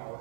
power.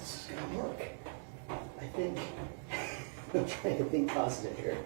This is gonna work. I think, I'm trying to think positive here.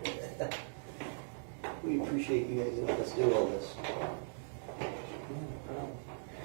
We appreciate you guys letting us do all this.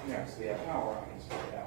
Yeah, so they have power on it, so yeah.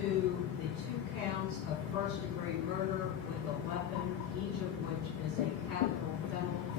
to the 2 counts of first-degree murder with a weapon, each of which is a capital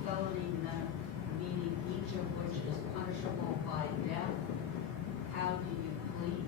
felony, meaning each of which is punishable by death, how do you plead?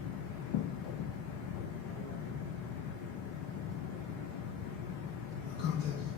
Contest.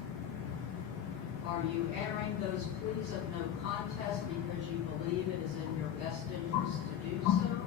Are you entering those pleas of no contest because you believe it is in your best interest to do so?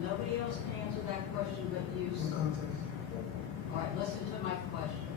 Nobody else can answer that question but you, No sir. contest. All right, listen to my question.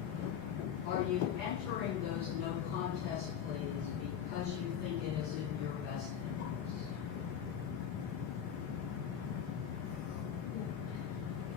Are you entering those no contest pleas because you think it is in your best interest?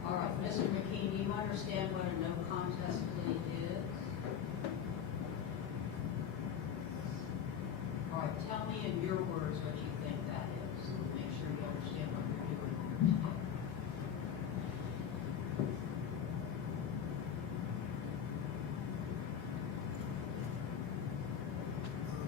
All right, Mr. McKean, do you understand what a no contest plea is? All right, tell me in your words what you think that is. Make sure you understand what you're doing here today.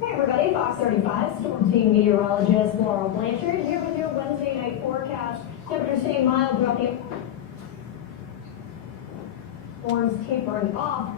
Hey everybody, Fox 35, Storm Team Meteorologist Laurel Blanchard here with your Wednesday night forecast. Temperatures staying mild throughout the storms tapering off.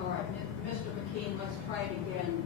All right, Mr. McKean, let's try it again.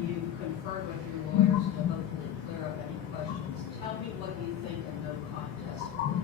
You conferred with your lawyers to hopefully clear up any questions. Tell me what you think a no contest plea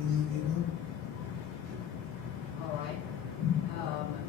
means. All right.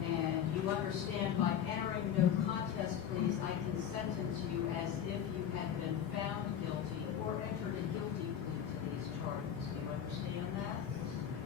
And you understand by entering no contest pleas, I can sentence you as if you had been found guilty or entered a guilty plea to these charges. Do you understand that?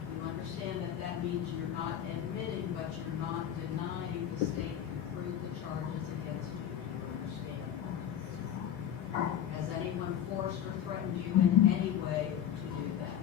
You understand that that means you're not admitting, but you're not denying the state can prove the charges against you. Do you understand that? Has anyone forced or threatened you in any way to do that?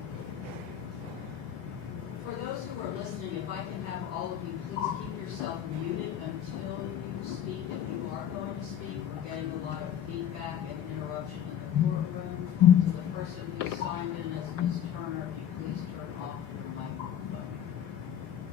For those who are listening, if I can have all of you please keep yourself muted until you speak. If you are going to speak, we're getting a lot of feedback and interruption in the courtroom. So the person who signed in as Ms. Turner, if you please turn off your microphone.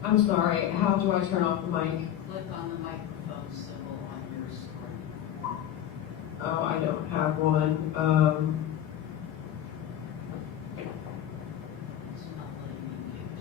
I'm sorry, how do I turn off the mic? Click on the microphone symbol on your screen. Oh, I don't have one. It's not letting me mute.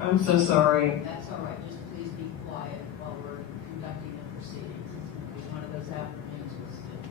I'm so sorry. That's all right. Just please be quiet while we're conducting the proceedings. It's going to be one of those afternoons we'll still.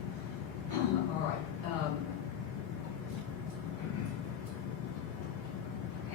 All right.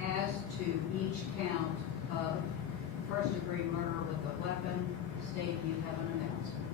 As to each count of first-degree murder with a weapon, state you have an announcement.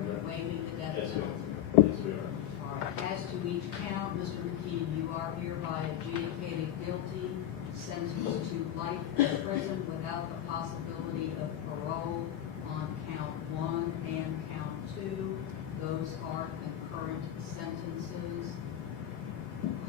We're waiving the death Yes, penalty. Yes, we are. All right. As to each count, Mr. McKean, you are hereby adjudicated guilty, sentenced to life in prison without the possibility of parole on count 1 and count 2. Those are concurrent sentences.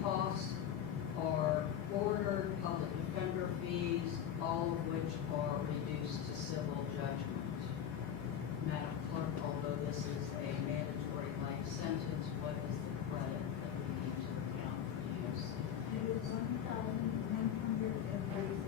Costs are ordered, public defender fees, all of which are reduced to civil judgment. Madam Clerk, although this is a mandatory life sentence, what is the credit that we need to account for use? It is 1,136 days.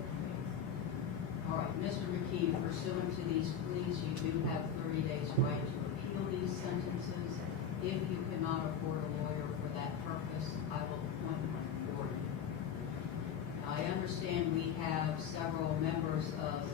All right, Mr. McKee, pursuant to these pleas, you do have 30 days right to appeal these sentences. If you cannot afford a lawyer for that purpose, I will appoint one for you. Now, I understand we have several members of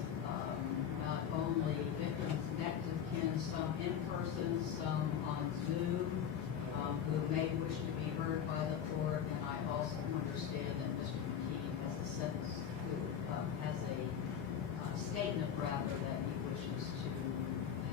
not only victims, next of kin, some in person, some on Zoom, who may wish to be heard by the court, and I also understand that Mr. McKee has a sentence, has a statement rather that he wishes to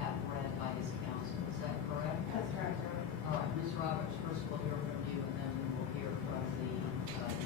have read by his counsel. Is that correct? That's correct, Your Honor. All right, Ms. Roberts, first we'll hear from you, and then we'll hear from the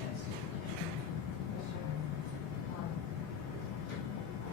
next. Yes, Your Honor.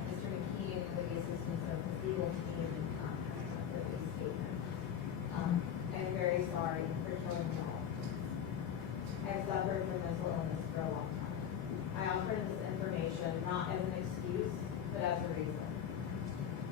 Mr. McKee, with the assistance of his legal team and contact of the statement, I'm very sorry for killing you all. I've suffered from mental illness for a long time. I offer this information not as an excuse, but as a reason.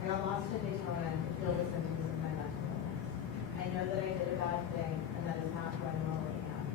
I got lost in Daytona and could feel the symptoms of my mental illness. I know that I did a bad thing, and that is not who I normally am.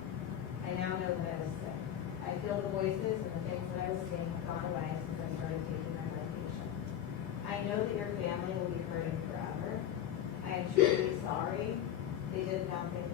life since I started taking my medication. I know that your family will be hurting forever. I am truly sorry they did nothing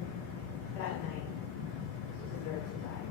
that night to deserve to die.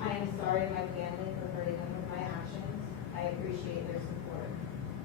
I am sorry to my family for hurting them with my actions. I appreciate their support.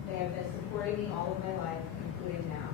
They have been supporting me all of my life, including now.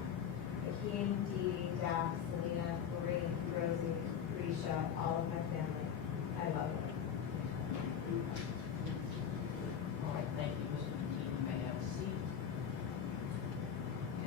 Hakeem, Dee, Dax, Selena, Lorraine, Rosie, Risha, all of my family. I love you. All right, thank you, Mr. McKee. You may have a seat.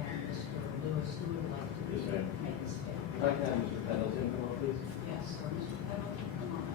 And Mr. Lewis, who would like to Yes, ma'am. make a statement? I'd like to have Mr. Pendleton come up, please. Yes, sir. Mr. Pendleton, come on up.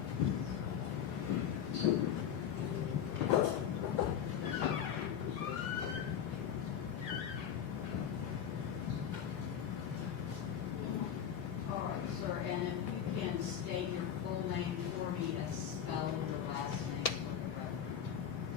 All right, sir, and if you can state your full name for me as spelled your last name for the record.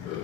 Sure.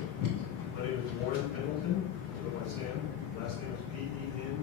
My name is Warren Pendleton, go by Sam. Last name is Pendleton.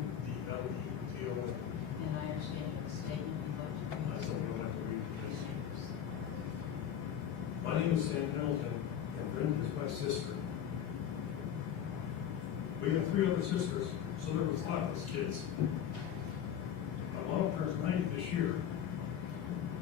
And I understand you have a statement you'd like to read. That's something you'll have to read, please. My name is Sam Pendleton, and Brenda is my sister. We have 3 other sisters, so there was 5 of us kids. My mom turns 90 this year.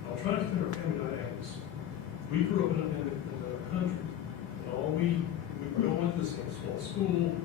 I'll try to fit our family dynamics. We grew up in the country, and we all went to the same small school,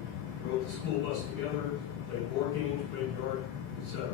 rode the school bus together, played board games, played yard, etc.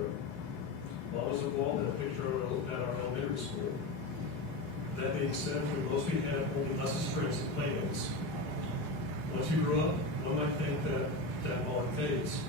Mom was involved in a picture at our elementary school. That being said, we mostly had only us as friends and playmates. Once you grow up, one might think that bond fades.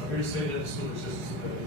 I'm here to say that it still exists today.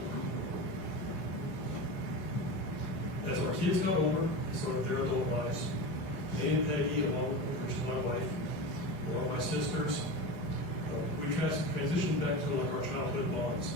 As our kids got older, and started their adult lives, me and Peggy, along with which is my wife, along with my sisters, we transitioned back to like our childhood bonds.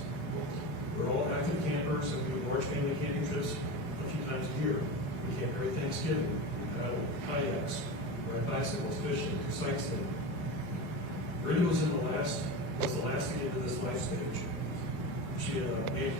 We're all active campers, and we do large family camping trips a few times a year. We camp every Thanksgiving, paddle kayaks, ride bicycles, fishing, do sightseeing. Brenda was the last to get into this life stage. She had made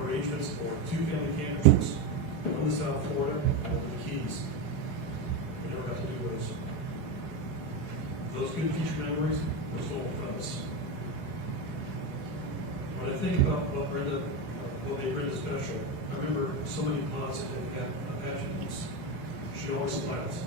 arrangements for 2 family camping trips, one to South Florida and one to the Keys. We never got to do those. Those good future memories are still in front of us. When I think about what made Brenda special, I remember so many positive attributes. She always smiles.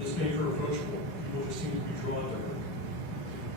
This made her approachable. People just seemed to be drawn to her.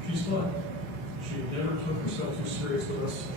She's fun. She never took herself too serious with us.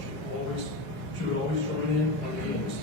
She would always join in on the games.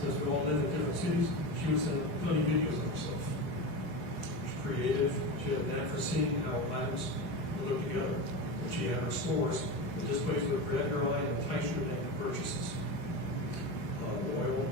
Since we all live in different cities, she would send funny videos of herself. She's creative. She had a knack for seeing how items would look together. When she had her stores, the displays would grab your eye and entice you to make purchases. Loyal.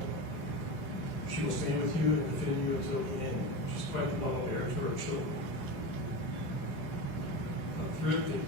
She will stand with you and defend you until the end. She's quite the model heir to her children. Thrifty.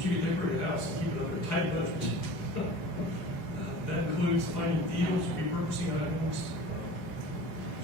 She could decorate a house and keep it under a tight budget. That includes finding deals, repurposing items.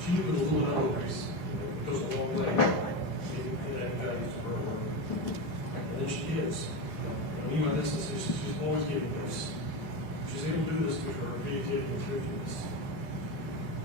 She knew with a little elbows. It goes a long way in adding value to her work. And then she gives. I mean by this is she's always giving this. She's able to do this through her creativity and thriftiness.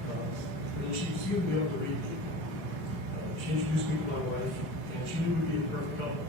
And then she seemed to be able to read people. She introduced me to my wife, and she knew we'd be a perfect couple.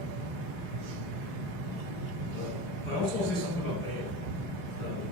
I also want to say something about Van.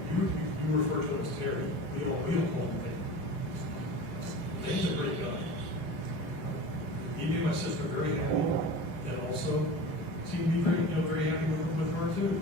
You refer to him as Terry. We don't call him Van. Van's a great guy. He made my sister very happy, and also seemed to be very happy with her too.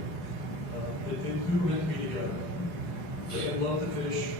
We were meant to be together. They love to fish.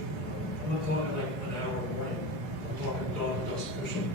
I'm not talking like an hour in the morning. I'm talking dog and dust fishing.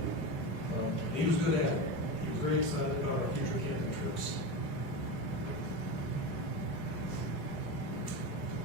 And he was good at it. He was very excited about our future camping trips.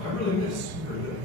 I really miss Brenda.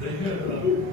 They had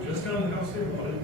just found the house they wanted.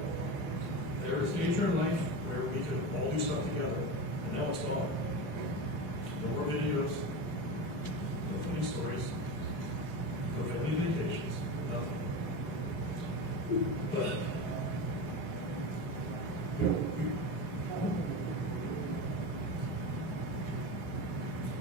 There was a stage in our life where we could all do stuff together, and now it's gone. No more videos, no funny stories, no family vacations, nothing. But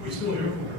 we still hear from her.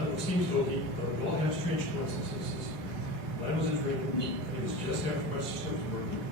It seems guilty, but we all have strange coincidences. Mine was a dream, and it was just after my sister was working.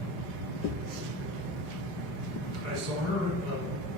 I saw her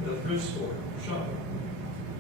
at a thrift store shopping,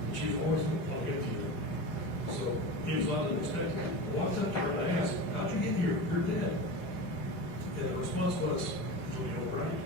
and she was always on the empty room. So he was not unexpected. I walked up to her and I asked, how'd you get here? You're dead. And the response was, "You'll be all right."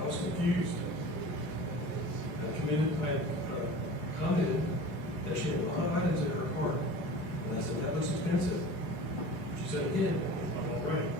I was confused. I had commented that she had a lot of items in her cart. And I said, that looks expensive. She said, again, I'm all right.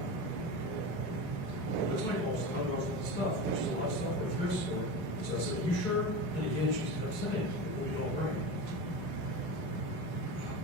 It looks like almost $100 worth of stuff, which is a lot of stuff for a thrift store. So I said, are you sure? And again, she kept saying, it will be all right.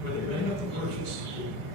When they rang up the purchase,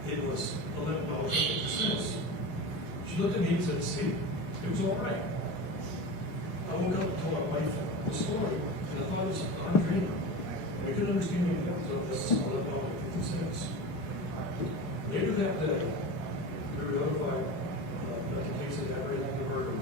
it was $11.50. She looked at me and said, see, it was all right. I woke up and told my wife the story, and I thought it was a odd dream. We couldn't understand the importance of this $11.50. Later that day, we were notified that the police had apprehended the murderer.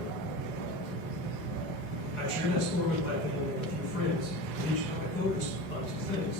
I shared that story with my family and a few friends, and each time I focused on two things.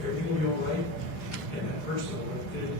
Everything will be all right, and that person will live 50.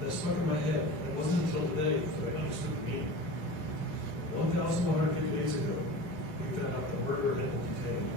That stuck in my head, and it wasn't until today that I understood the meaning. 1,150 days ago, we found out the murderer had been detained.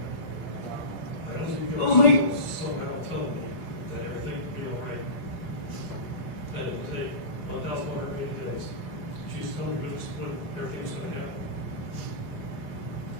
I don't think God was somehow telling me that everything would be all right. And it would take 1,180 days. She's telling me when everything was going to happen.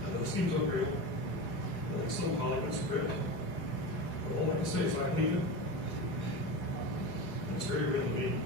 I know it seems unreal, like some Hollywood script. But all I can say is I believe it. It's very real to me.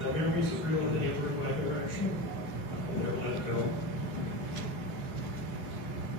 That memories is real in any other life interaction. I'll never let it go.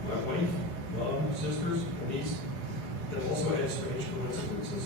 My wife, mom, sisters, and niece have also had strange coincidences.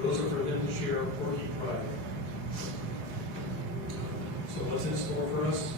Those are for them to share quirky pride. So what's in store for us?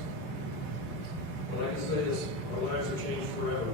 What I can say is our lives are changed forever.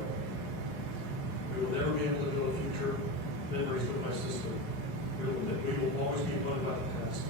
We will never be able to build future memories with my sister. We will always be one about the past.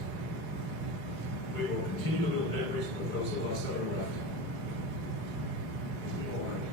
We will continue to build memories with those of us that are left. It'll be all right.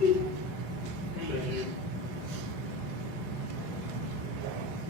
Thank you.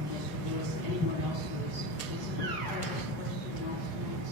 Mr. Lewis, anyone else who is physically present, question, announcement?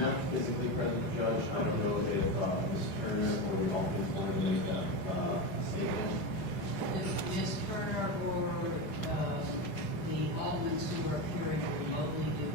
Not physically present, Judge. I don't know if Ms. Turner or the Aultman want to make a statement. If Ms. Turner or the Aultmans who are appearing remotely, do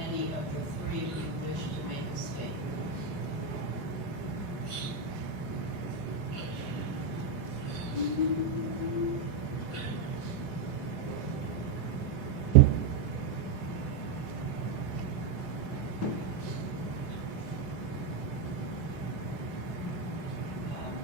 any of the three of you wish to make a statement?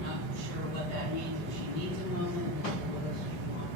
Not sure what that means, if she needs a moment, Mr. Lewis, you want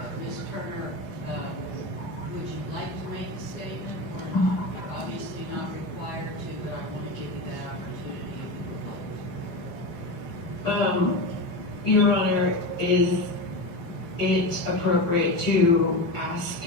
to, Ms. Turner, would you like to make a statement or not? You're obviously not required to, but I want to give you that opportunity if you would like. Your Honor, is it appropriate to ask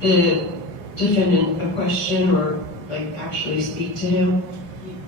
the defendant a question or like actually speak to him?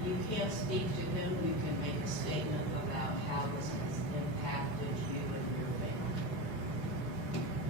You can't speak to him, you can make a statement about how this has impacted you and your family.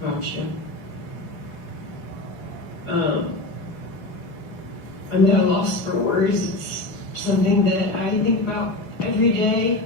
Gotcha. I'm at a loss for words. It's something that I think about every day.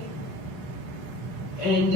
And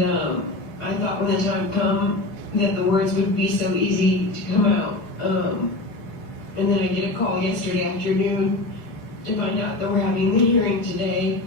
I thought when the time come that the words would be so easy to come out. And then I get a call yesterday afternoon to find out that we're having the hearing today.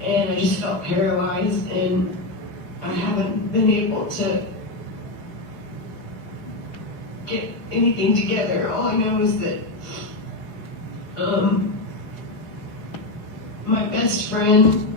And I just felt paralyzed and I haven't been able to get anything together. All I know is that my best friend,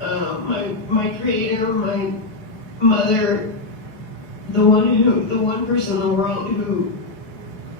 my creator, my mother, the one person in the world who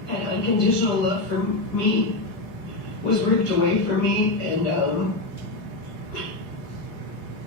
had unconditional love for me was ripped away from me, and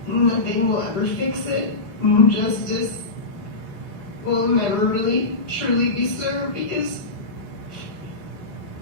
nothing will ever fix it. Justice will never really truly be served because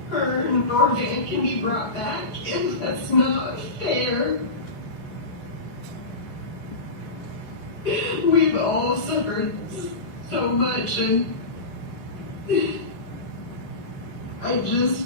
her and Orvan can be brought back, and that's not fair. We've all suffered so much, and I just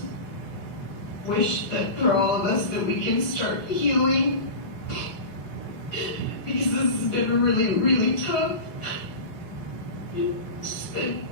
wish that for all of us that we can start healing, because this has been really, really tough. It's just been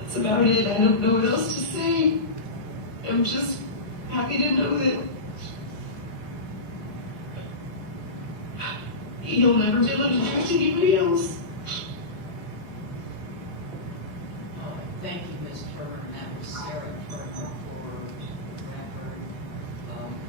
that's about it. I don't know what else to say. I'm just happy to know that he'll never be able to do it to anybody else. Thank you, Ms. Turner, and that was Sarah Turner for the record.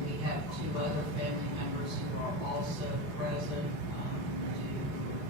We have two other family members who are also present. Do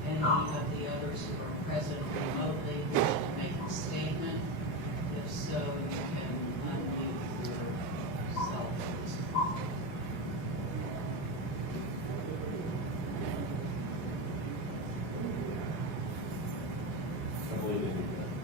any of the others who are present remotely wish to make a statement? If so, you can unmute yourself.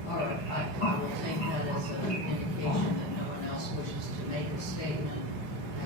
All right, I will take that as an indication that no one else wishes to make a statement.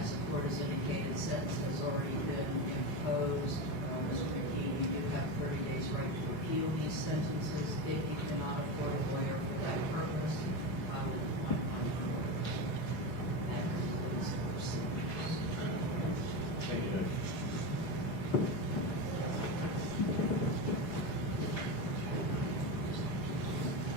As the court has indicated, sentence has already been imposed. Mr. McKee, you do have 30 days right to appeal these sentences. If you cannot afford a lawyer for that purpose, I will appoint my lawyer. That concludes the proceedings. Thank you, Judge.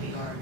We are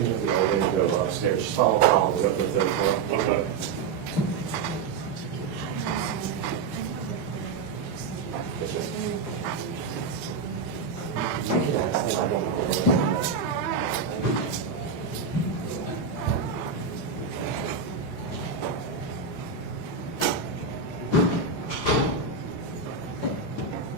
We are going to go upstairs. Just follow up with the third floor. Okay.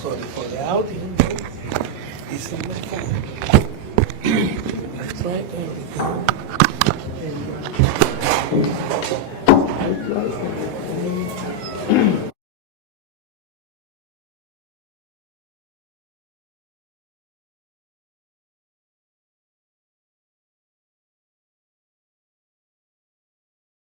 Sorry for the outing. This is my phone. I tried everything. I tried everything.